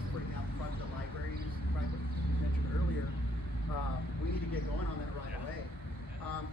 for example, from the libraries, like you mentioned earlier, we need to get going on that right away.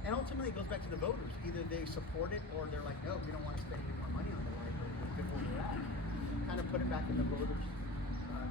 And ultimately, it goes back to the voters. Either they support it or they're like, no, we don't want to spend any more money on the library. We're good where we're at. Kind of put it back in the voters.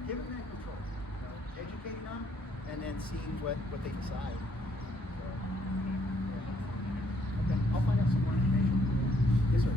Give them that control. You know, educating them and then seeing what they decide. So, yeah. Okay, I'll find out some more information. Yes, sir.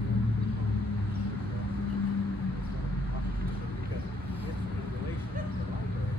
Because in relation to the library,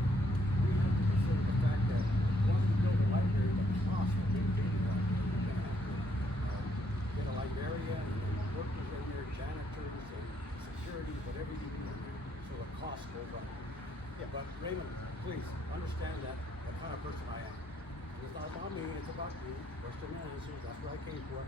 we have to consider the fact that once we build a library, the cost of maintaining the library, we're going to have to get a librarian and workers in there, janitors and security, whatever you need in there, so the cost goes up. Yeah. But Raymond, please understand that the kind of person I am. It's not about me, it's about you. Question and answers, that's what I came for.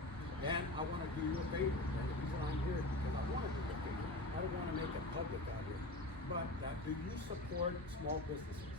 And I want to do you a favor. And the reason I'm here is because I want to do you a favor. I don't want to make it public out here. But do you support small businesses?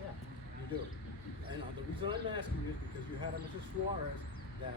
Yeah. You do. And the reason I'm asking you is because you had a Mrs. Suarez that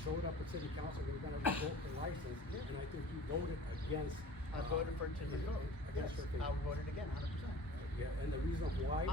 showed up at city council, they were going to revoke the license, and I think you voted against. I voted for it to revoke. Yes, Against her favor. I voted again, 100%. Yeah, and the reason why.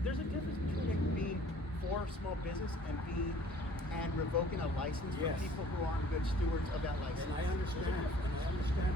There's a difference between it being for small business and revoking a license for Yes. people who aren't good stewards of that license. And I understand,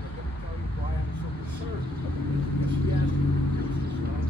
but let me tell you why I'm so concerned. Because she asked you to reduce this one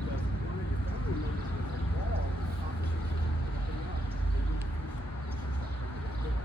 because one of your family members was involved in the conversation with something else. And you refused to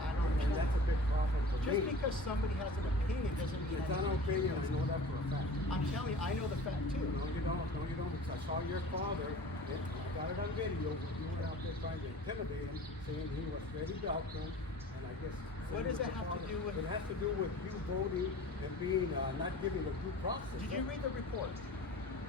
I don't and understand. that's a big problem for Just me. because somebody has an opinion doesn't mean It's not an opinion, I know that for a fact. I'm telling you, I know the fact too. No, you don't, because I saw your father, and I got it on video, you were out there trying to intimidate him, saying he was Freddie Beltran, and I guess. What does that have to do with- It has to do with you voting and being, not giving the due process. Did you read the report?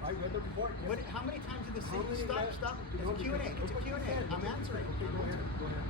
I read the report. Yes. How many times did the How city, many stop, No, it's a Q&A, because- it's a look what you Q&A, said, I'm look what you answering. said. Okay, go ahead.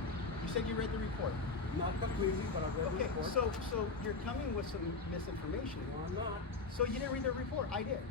You said you read the report. Not completely, but I read the Okay, report. so you're coming with some misinformation. No, I'm not. So you didn't read the report, I did.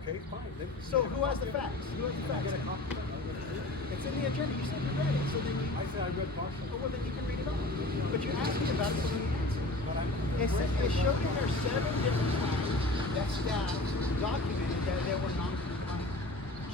Okay, fine. So who has the facts? Who has the I facts? get a copy of it. I'm gonna read it. It's in the agenda, you said you read it, so then you, I said I read parts of it. well then you can read it all. But you asked me about it, so then you answered. But It showed in there 7 different times that staff documented that they were non-compliant.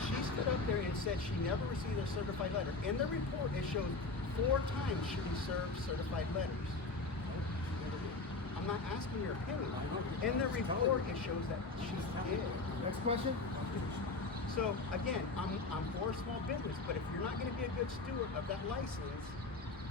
She stood up there and said she never received a certified letter. In the report, it shows 4 times she received certified letters. I'm not asking your opinion. In the report, it shows that she did. Next question? So again, I'm for small business, but if you're not going to be a good steward of that license,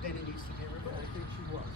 then it needs to be I revoked. think she was.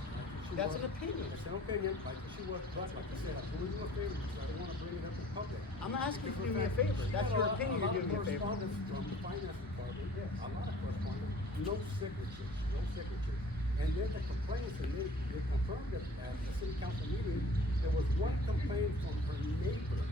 That's an opinion. It's an opinion. I think she was. But like I said, I'm doing you a favor because I don't want to bring it up in public. I'm not asking you to do me a favor. That's your opinion. You're doing me a favor. Correspondence from the finance department. Yes. A lot of correspondence. No signatures. No signatures. And then the complaints, and they confirmed it at the city council meeting. There was one complaint from her neighbor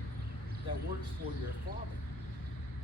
that works for your father.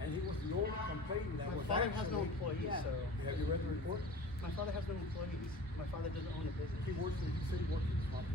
And he was the only complaint that My was father has no actually- employees, Yeah. so Have you read the report? my father has no employees. My father doesn't own a business. He said he works for his father.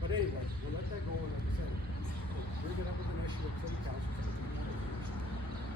But anyway, we'll let that go, and like I said, we'll bring it up as an issue at city council. So we can have a solution.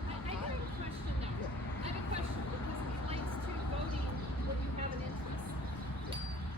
I have a question though. I have a question because it relates to voting when you have an interest.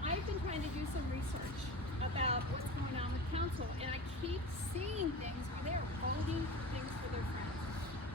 I've been trying to do some research about what's going on with council, and I keep seeing things where they're voting for things for their friends,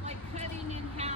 like cutting in half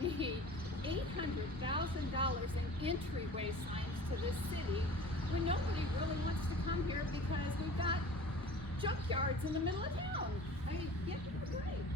need $800,000 in entryway signs to this city when nobody really wants to come here because we've got junkyards in the middle of town? I mean, give me a break.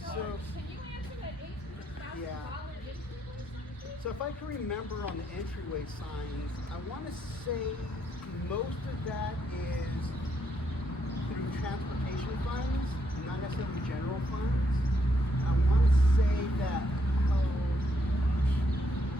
So, can you answer that $800,000 entryway sign? So if I can remember on the entryway signs, I want to say most of that is through transportation funds, not necessarily general funds. I want to say that,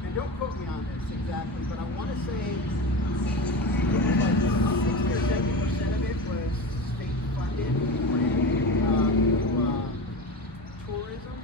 and don't quote me on this exactly, but I want to say like 60 or 70% of it was state funded tourism.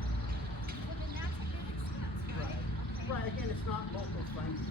Well, then that's a big expense, right? Okay. Right, again, it's not local funding.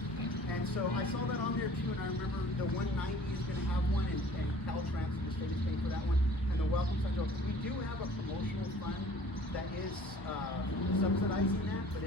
And so I saw that on there too, and I remember the 190 is going to have one, and Caltrans, the state is paying for that one, and the Welcome Center. We do have a promotional fund that is subsidizing that, but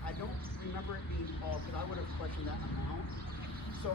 I don't remember it being all, because I would have questioned that amount. So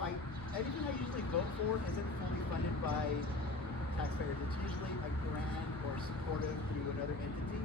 everything I usually vote for isn't fully funded by taxpayers. It's usually a grant or supportive through another entity.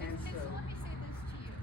And And so, so let me say this to you.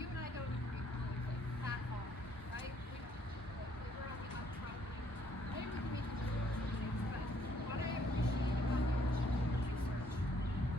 You and I go to Greek really quick at home, right? We're on the traveling. Maybe we can make a things, but what I appreciate about you is your research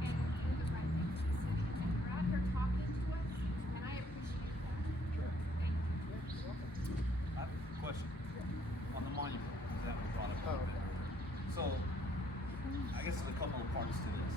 and you do the right thing for the city. And you're out here talking to us, and I appreciate that. sure. Thank you. Yeah, you're welcome. I have a question on the monument, because that was brought up a little Oh, bit. So, I guess there's a couple of parts to this.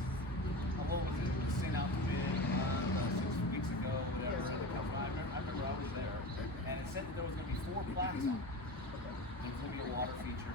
What was it? It was sent out to bid 6 weeks ago, whatever. Yes. The council. I remember I was there, and it said that there was going to be 4 plaques on it. There was going to be a water feature.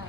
How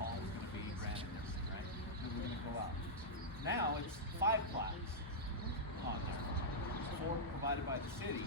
tall it was going to be, granted, and everything, right? And we're going to go out. Now it's 5 plaques on there. 4 provided by the city.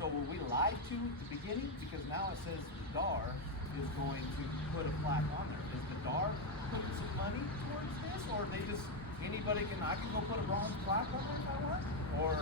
So were we lied to at the beginning? Because now it says the DAR is going to put a plaque on there. Is the DAR putting some money towards this, or they just I can go put a bronze plaque on there if I want? Or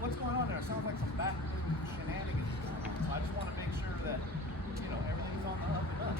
what's going on there? It sounds like some backroom shenanigans going on. So I just want to make sure that everything's on the up and up.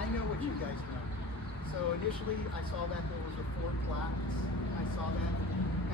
I know what you guys know. So initially, I saw that there was the 4 plaques. I saw that,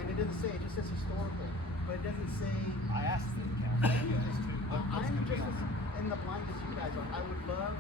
and it doesn't say. It just says historical, but it doesn't say. I asked the council you guys too. What's I'm gonna be just on as there? in the blind as you guys are. I would love.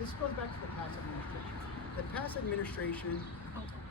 This goes back to the past administration. The past administration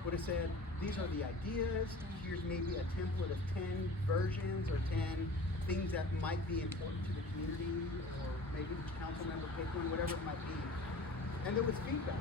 would have said, these are the ideas. Here's maybe a template of 10 versions or 10 things that might be important to the community, or maybe the council member pick one, whatever it might be. And there was feedback,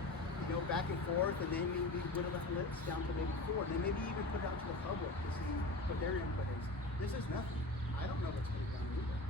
back and forth, and then maybe whittle that list down to maybe 4, and then maybe even put it out to the public to see what their input is. This is nothing. I don't know what's going to go on either.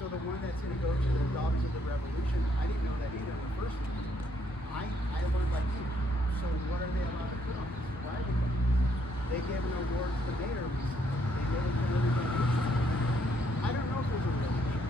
So the one that's going to go to the Daughters of the Revolution, I didn't know that either in the first one. I learned like you. So what are they allowed to put on this? Why are they putting this? They gave an award to the mayor recently. They gave it to everybody recently. I don't know if there's a relationship,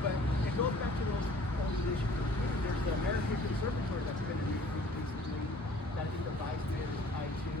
but it goes back to those organizations. There's the American Conservatory that's been introduced recently that I think the vice mayor is tied to.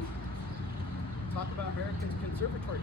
Talk about American Conservatory.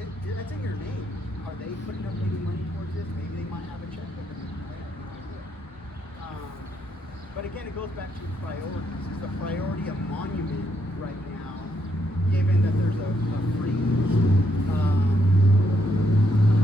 That's in your name. Are they putting up any money towards this? Maybe they might have a check with them. I have no idea. But again, it goes back to priorities. Is the priority a monument right now, given that there's a freeze,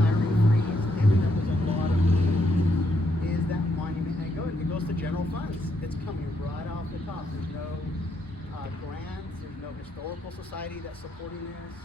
hiring freeze, given that there's a lot of need? Is that monument, and it goes to general funds. It's coming right off the top. There's no grants, there's no historical society that's supporting this.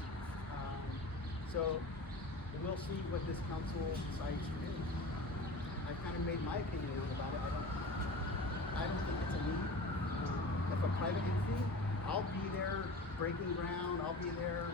So we'll see what this council decides to do. I've kind of made my opinion known about it. I don't think it's a need. If a private entity, I'll be there breaking ground. I'll be there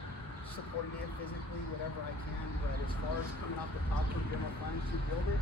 supporting it physically, whatever I can. But as far as coming off the top from general funds to build it,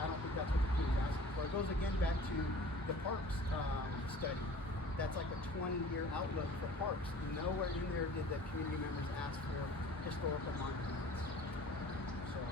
I don't think that's what the community is asking for. It goes again back to the parks study. That's like a 20-year outlook for parks. Nowhere in there did the community members ask for historical monuments. So,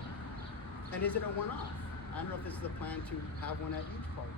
and is it a one-off? I don't know if this is a plan to have one at each park,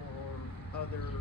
or other,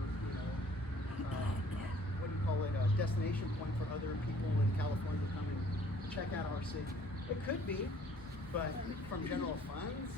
what do you call it, a destination point for other people in California to come and check out our city. It could be, but from general funds,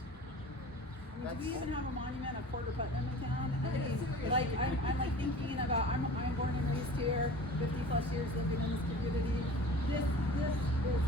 Do we even have a monument of Porter Putnam in town? I mean, I'm like thinking about, I'm born and raised here, 50 plus years living in this community. this is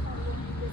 hardworking,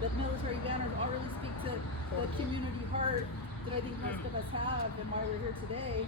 the military banners all really speak to the community heart that I think most of us have and why we're here today.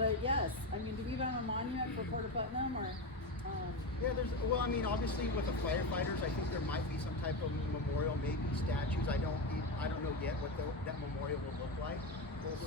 But yes, I mean, do we even have a monument for Port of Putnam or? Yeah, well, I mean, obviously with the firefighters, I think there might be some type of memorial, maybe statues. I don't know yet what that memorial will look like.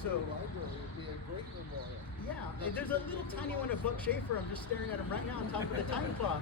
So, library would be a great memorial. yeah, and there's a little tiny one of Buck Schaefer. I'm just staring at him right now on top of the time clock.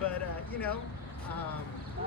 But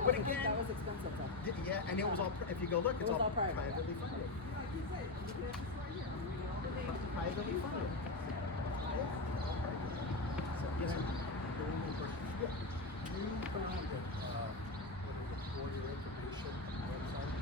but again, that was expensive though. yeah, and it was all. If you go look, it's It was all all private. privately funded. Privately funded. So, yes, sir. You found that for your information website,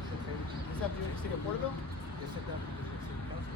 social page, Does that have to do with the city of Porterville? they said that because it's city council.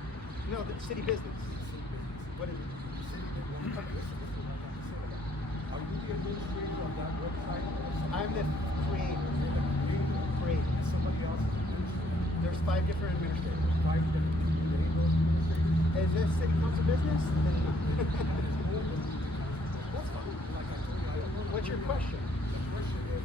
No, the city business. City business. What is it? City business. Listen, this is what I got to say about it. Are you the administrator of that website? Or somebody I'm the creator. You're the creator. Creator. Somebody else is administrator. There's 5 different administrators. 5 different people. They ain't those administrators. Is this city council business? Then no. That is more than city council. That's fine. Like I told you, I don't know. What's your question? The question is,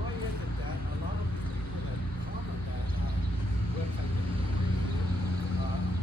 why is it that a lot of these people that come on that website that you created,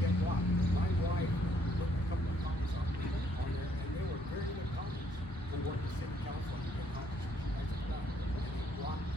get blocked? My wife looked a couple of comments on there, and they were very good comments on what the city council accomplished as a plan. And they blocked.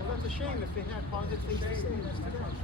Well, that's a shame. If it had positive things to say, that's too bad.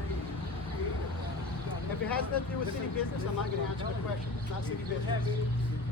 If it has nothing to do with city business, I'm not going to answer the question. It's not city business.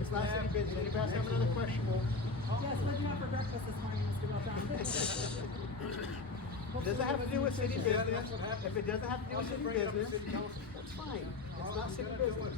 It's not city business. Anybody else have another question? Yes, what did you have for breakfast this morning, Mr. Beltran? Does it have to do with city business? If it doesn't have to do with city business, that's fine. It's not city business.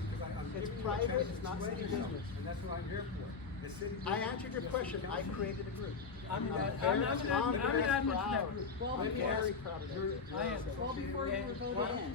It's private, it's not city business. And that's what I'm here for. The city I business answered your question. I created a group. I'm an very- admin to I'm very that proud. group. Well, I'm before- very proud of that group. I am. Well, before you were voted in.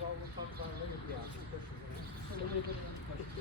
Well, we'll talk about it later. Yeah, some questions and answers. So we're voting on the question.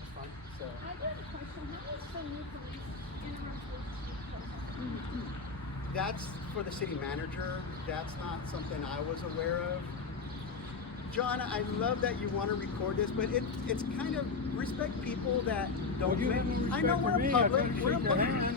That's fine. So, I got a question. How is the new police interim police chief posted? that's for the city manager. That's not something I was aware of. John, I love that you want to record this, but it's kind of respect people that don't. Well, you have no I know respect we're for me. a I'm public. trying to We're a shake your public. hand.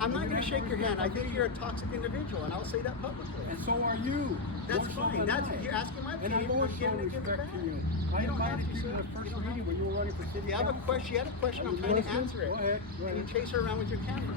I'm not You going to have no shake your hand. I respect for think me. you're a toxic individual, and I'll say that publicly. And so are you. That's Don't fine. show That's that. you're asking my And opinion. I've always I'm shown giving it respect back. to you. You I don't have invited to, you to sir. the You first don't have meeting when you were running for city You have a council. question. You had a question. I'm You trying to listening? answer it. Go ahead. Go And you ahead. chase her around with your camera.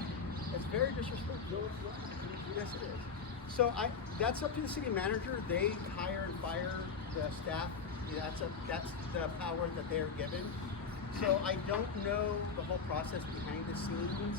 It's very disrespectful. Yes, it is. So that's up to the city manager. They hire and fire the staff. That's the power that they're given. So I don't know the whole process behind the scenes.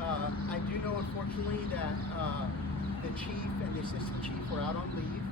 I do know, unfortunately, that the chief and the assistant chief were out on leave.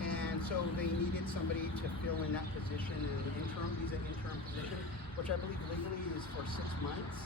And so they needed somebody to fill in that position in the interim. He's an interim position, which I believe legally is for 6 months.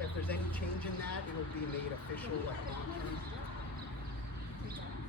If there's any change in that, it will be made official like long-term.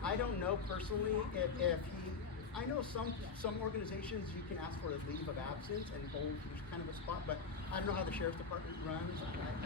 I don't know personally if he, I know some organizations you can ask for a leave of absence and hold kind of a spot, but I don't know how the sheriff's department runs.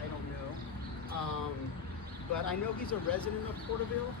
I don't know. But I know he's a resident of Porterville.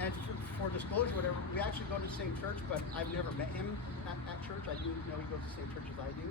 And for disclosure, whatever, we actually go to the same church, but I've never met him at church. I do know he goes to the same church as I do.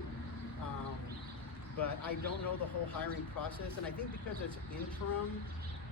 But I don't know the whole hiring process, and I think because it's interim,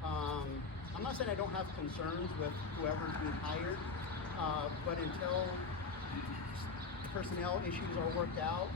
I'm not saying I don't have concerns with whoever's being hired, but until personnel issues are worked out,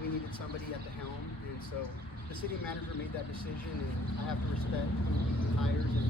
we needed somebody at the helm, and so the city manager made that decision, and I have to respect who he hires, and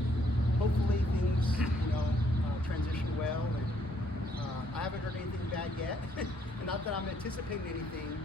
hopefully things, transition well, and I haven't heard anything bad yet, and not that I'm anticipating anything,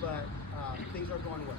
but things are going well.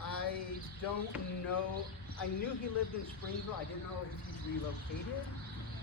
I don't know. I knew he lived in Springville. I didn't know if he's relocated,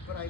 but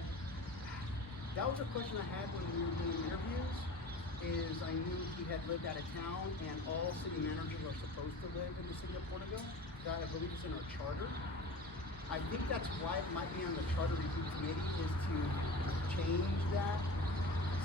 that was a question I had when we were doing interviews, is I knew he had lived out of town, and all city managers are supposed to live in the city of Porterville. That I believe is in our charter. I think that's why it might be on the charter review committee, is to change that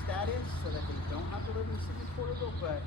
status so that they don't have to live in the city of Porterville, but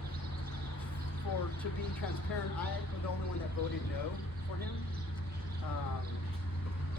to be transparent, I was the only one that voted no for him.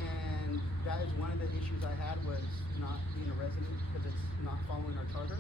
And that is one of the issues I had was not being a resident because it's not following our charter.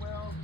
Well,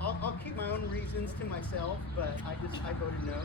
I'll keep my own reasons to myself, but I voted no.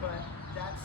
But that's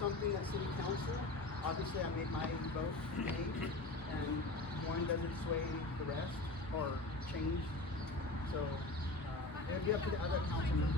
something that city council, obviously I made my vote nay, and one doesn't sway the rest or change. So it'd be up to the other council members.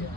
Yeah.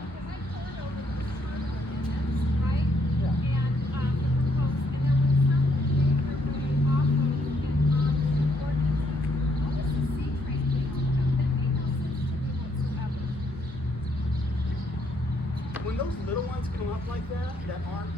When those little ones come up like that aren't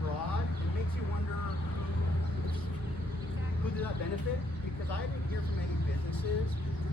broad, it makes you wonder who did that benefit? Because I didn't hear from any businesses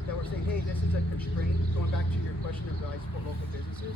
that were saying, hey, this is a constraint. Going back to your question of do I support local businesses?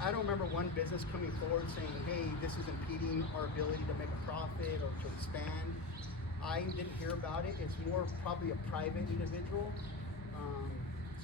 I don't remember one business coming forward saying, hey, this is impeding our ability to make a profit or to expand. I didn't hear about it. It's more probably a private individual.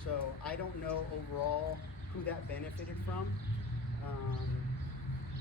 So I don't know overall who that benefited from.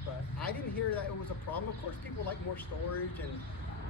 But I didn't hear that it was a problem. Of course, people like more storage and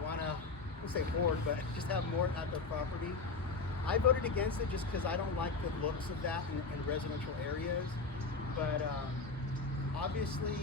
want to, we'll say hoard, but just have more at their property. I voted against it just because I don't like the looks of that in residential areas. But obviously,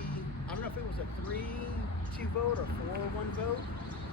I don't know if it was a 3-2 vote or 4-1 vote,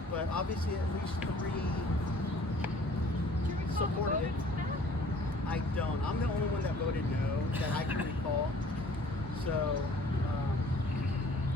but obviously at least 3 supported it. I don't. I'm the only one that voted no that I can recall. So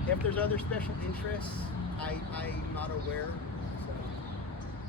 if there's other special interests, I'm not aware.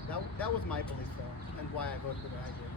So that was my belief though, and why I voted the way I did.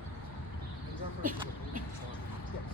In reference to the police department, Yes.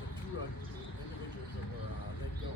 the two individuals that were let go,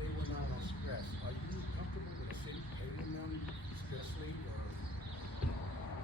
they were not on stress. Are you comfortable with the city paying them stress leave or?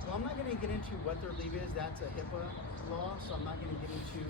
Well, I'm not going to get into what their leave is. That's a HIPAA law, so I'm not going to get into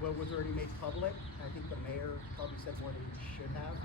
what was already made public. I think the mayor probably said more than he should have.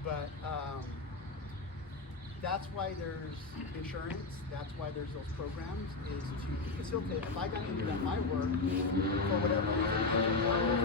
But that's why there's insurance. That's why there's those programs, is to facilitate. If I got into that my work for whatever reason,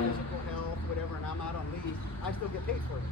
physical health, whatever, and I'm out on leave, I still get paid for it.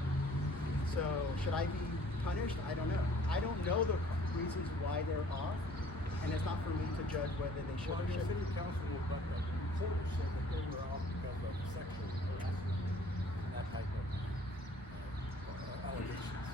So should I be punished? I don't know. I don't know the reasons why they're off, and it's not for me to judge whether they should Well, or the shouldn't. city council will brought that reporter said that they were off because of sexual harassment and that type of allegations.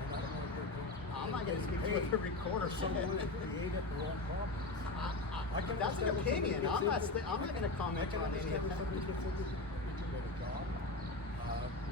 And I don't know if I'm not going to speak to what the recorder said. someone that created their own problems. I can That's an understand when opinion. somebody I'm gets not going to I comment can on any understand of when that. somebody gets into a job,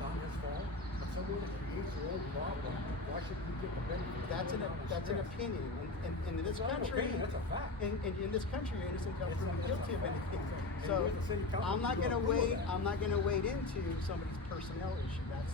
not his fault, but someone that creates their own problem, why should we get the benefit? That's an opinion, and in this It's not an country, opinion, that's a fact. and in this country, you're innocent until proven It's guilty of a fact. anything. And So you're the city council, I'm not you going to don't approve of wade. that. I'm not going to wade into somebody's personnel issue. That's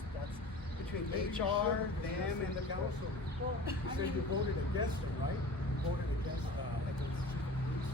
between Maybe you HR, should, because them, you're and the council. Well, You I said mean- you voted against it, right? You voted against the chief of police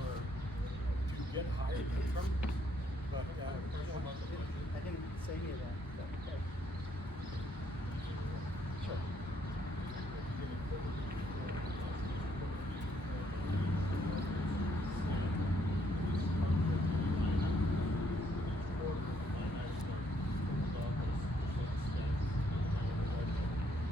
or to get hired interim, but I didn't say any of that. But, okay. Sure.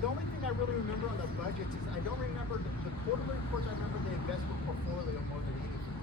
The only thing I really remember on the budgets is I don't remember the quarterly reports. I remember the investment portfolio more than anything.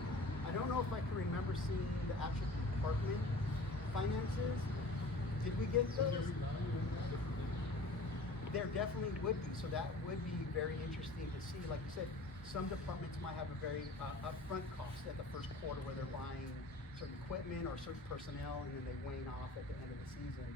I don't know if I can remember seeing the actual department finances. Did we get those? There definitely would be. So that would be very interesting to see. Like you said, some departments might have a very upfront cost at the first quarter where they're buying certain equipment or certain personnel, and then they wane off at the end of the season.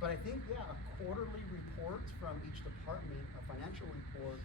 But I think, yeah, a quarterly report from each department, a financial report,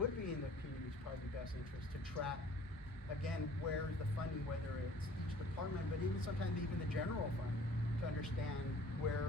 would be in the community's probably best interest to track, again, where's the funding, whether it's each department, but even sometimes even the general fund, to understand where,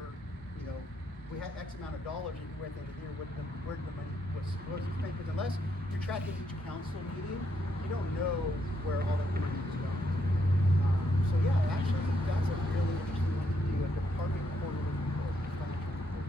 you know, we had X amount of dollars, and at the end of the year, where the money was spent. Because unless you're tracking each council meeting, you don't know where all that money is going. So yeah, actually, that's a really interesting one to do, a department quarterly report, financial report.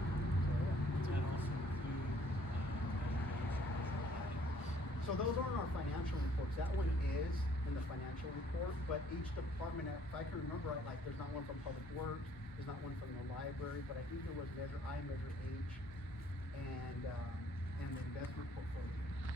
So yeah. Does that also include So those aren't our financial reports. That one is in the financial report, but each department, if I can remember right, like there's not one from Public Works, there's not one from the library, but I think there was Measure I, Measure H, and the investment portfolio.